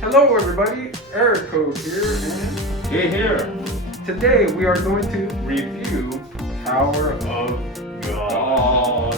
Hello everybody, Erico here, and Here. today we are going to review Tower of God. Oh,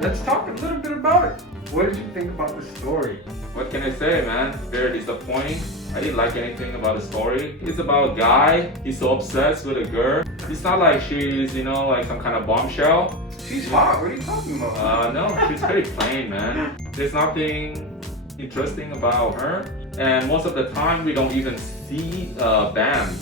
Let's talk a little bit about it. What did you think about the story? what can I say, man? Very disappointing. I didn't like anything about the story. It's about a guy. He's so obsessed with a girl. It's not like she's, like some kind of bombshell. She's hot, what are you talking about? No, she's very plain, man. There's nothing interesting about her. And most of the time, we don't even see Bam.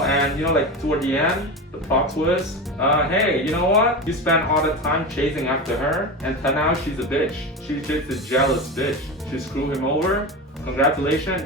And toward the end, the plot twist, hey, you know what? You spend all the time chasing after her, and turn out she's a bitch. She's just a jealous bitch. She screwed him over. Congratulations,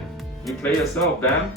you play yourself, Bam.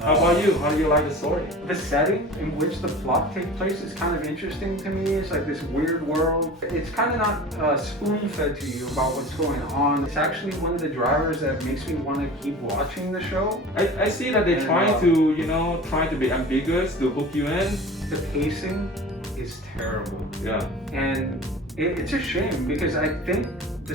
How about you? How do you like the story? The setting in which the plot takes place is kind of interesting to me. It's like this weird world. It's kind of not spoon-fed to you about what's going on. It's actually one of the drivers that makes me want to keep watching the show. I see that they're trying to be ambiguous to hook you in. The pacing is terrible. Yeah. And it's a shame because I think the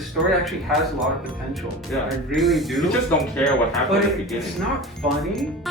story actually has a lot of potential. Yeah. I really do. You just don't care what happened But at the beginning. it's not funny.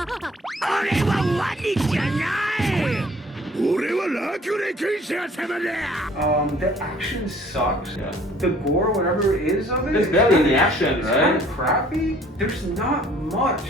The action sucks. Yeah. The gore, whatever it is of it, There's it's barely kinda- any action, it's right? kind of crappy. There's not much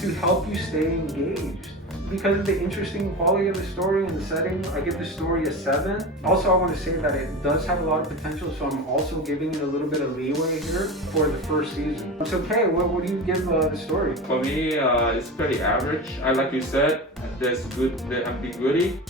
to help you stay engaged. Because of the interesting quality of the story and the setting, I give the story a 7. Also, I want to say that it does have a lot of potential, so I'm also giving it a little bit of leeway here for the first season. It's okay. What do you give the story? For me, it's pretty average. Like you said, there's the ambiguity,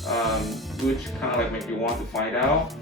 which kind of like make you want to find out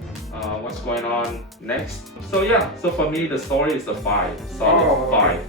what's going on next. So yeah, so for me, the story is a 5, solid Oh, okay.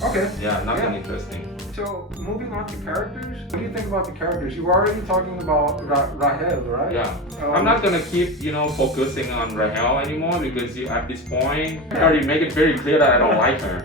5. Okay. Yeah, nothing Yeah. interesting. So, moving on to characters, what do you think about the characters? You were already talking about Rahel, right? Yeah, I'm not gonna keep focusing on Rahel anymore because at this point I already make it very clear that I don't like her.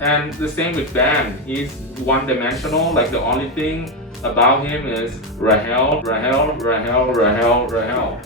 And the same with Bam. He's one-dimensional. Like the only thing about him is Rahel, Rahel, Rahel, Rahel, Rahel.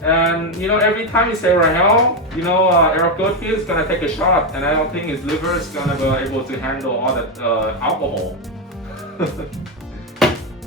And every time you say Rahel, Eric Goldfield is gonna take a shot, and I don't think his liver is gonna be able to handle all that alcohol.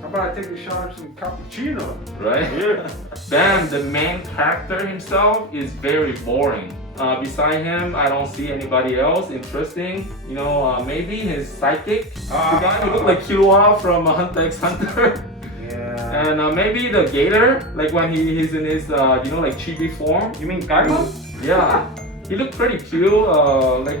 How about I take a shot of some cappuccino? Right? Yeah. Bam, the main character himself is very boring. Beside him, I don't see anybody else interesting. Maybe his sidekick, the guy who looked like Killua from Hunter x Hunter. Yeah. And maybe the gator, like when he's in his, like chibi form. You mean Gaimon? Yeah. He looked pretty cute, like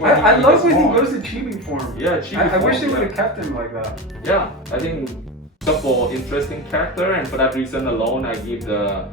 when I love gets when he home. goes to chibi form. Yeah, chibi I form. wish they would yeah. have kept him like that. Yeah, I think couple interesting character, and for that reason alone, I give the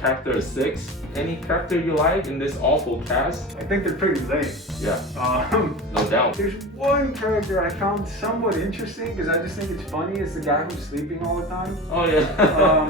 character a 6. Any character you like in this awful cast? I think they're pretty lame. Yeah, Um, no doubt. There's one character I found somewhat interesting because I just think it's funny. It's the guy who's sleeping all the time. Oh yeah.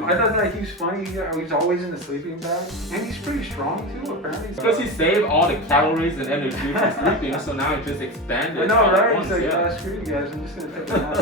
I thought that he's funny. He's always in the sleeping bag, and he's pretty strong too. Apparently, Because he saved all the calories and energy from sleeping, so now it just expanded. I know, all at right? once, He's like, yeah. screw you guys. I'm just gonna take a nap.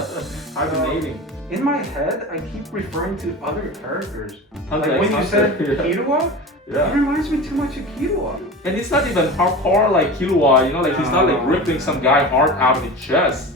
Hibernating. In my head, I keep referring to other characters. Hunter Like when x you Hunter, said yeah. Killua, it Yeah. reminds me too much of Killua. And he's not even hardcore like Killua, he's not like ripping some guy heart out of his chest.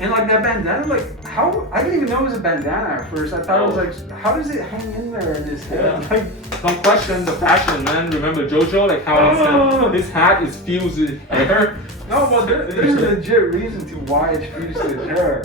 And like that bandana, like how I didn't even know it was a bandana at first. I thought it was like, how does it hang in there in his head? Yeah. Like, Don't question the fashion, man. Remember JoJo, like how his hat is fused with hair. no, well, there's a legit reason to why it's fused to his hair,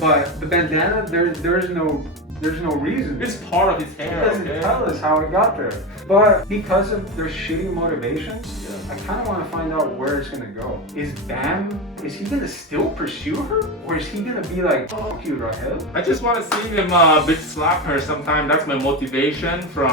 But the bandana, there's no reason. It's part of his It hair. doesn't Okay? tell us how it got there. But because of their shitty motivations, Yeah. I kind of want to find out where it's gonna go. Is he gonna still pursue her, or is he gonna be like, fuck you, Rahel? I just want to see him bitch slap her sometime. That's my motivation from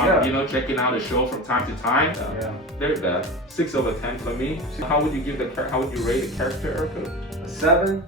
checking out the show from time to time. Yeah. Very bad. 6/10 for me. How would you rate the character, Erica? A 7.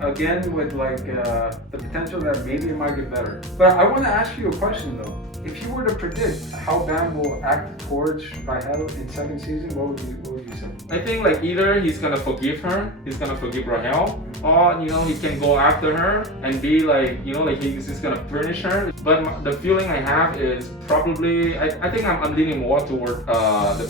Again, with the potential that maybe it might get better. But I want to ask you a question though. If you were to predict how Bam will act towards Rahel in second season, what would you say? I think like either he's gonna forgive her, he's gonna forgive Rahel, or he can go after her and be like like he's just gonna punish her. But the feeling I have is probably I think I'm leaning more toward the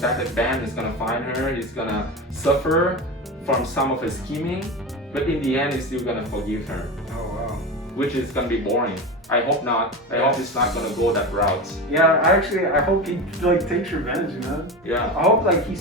fact that Bam is gonna find her, he's gonna suffer from some of his scheming, but in the end he's still gonna forgive her. Oh wow. Which is gonna be boring. I hope not. I hope he's not gonna go that route. Yeah, I hope he like takes revenge, man. Yeah. I hope like he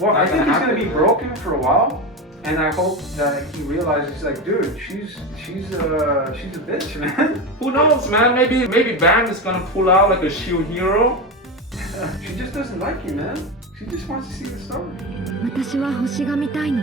Well, I think he's gonna be broken for a while, and I hope that he realizes like, dude, she's a bitch, man. Who knows, man? Maybe Bam is gonna pull out like a shield hero. She just doesn't like you, man. She just wants to see the story. 私は星が見たいの。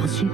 星？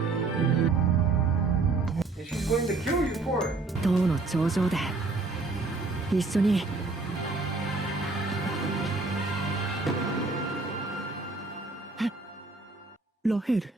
And she's willing to kill you for it. 塔の頂上で一緒に。ラヘル。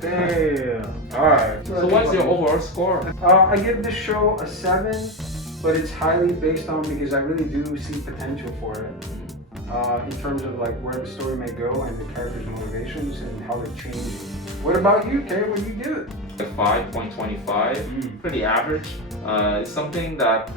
Damn. Alright. So what's your overall score? I give this show a 7, but it's highly based on because I really do see potential for it. In terms of like where the story may go and the characters' motivations and how they're changing. What about you, Kay? What do you give it? A 5.25. Pretty average. It's something that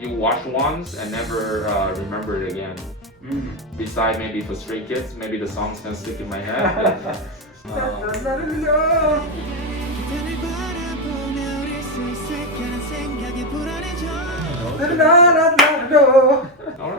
you watch once and never remember it again. Besides maybe for Stray Kids, maybe the songs can stick in my head.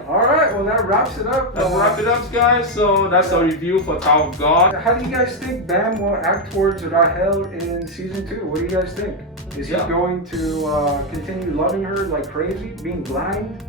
Alright, well that wraps it up. Let's wrap it up, guys. So that's our review for Tower of God. How do you guys think Bam will act towards Rahel in season 2? What do you guys think? Is he going to continue loving her like crazy, being blind?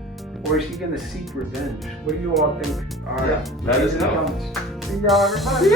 Or is he going to seek revenge? What do you all think? Alright, let us know. See y'all, everybody.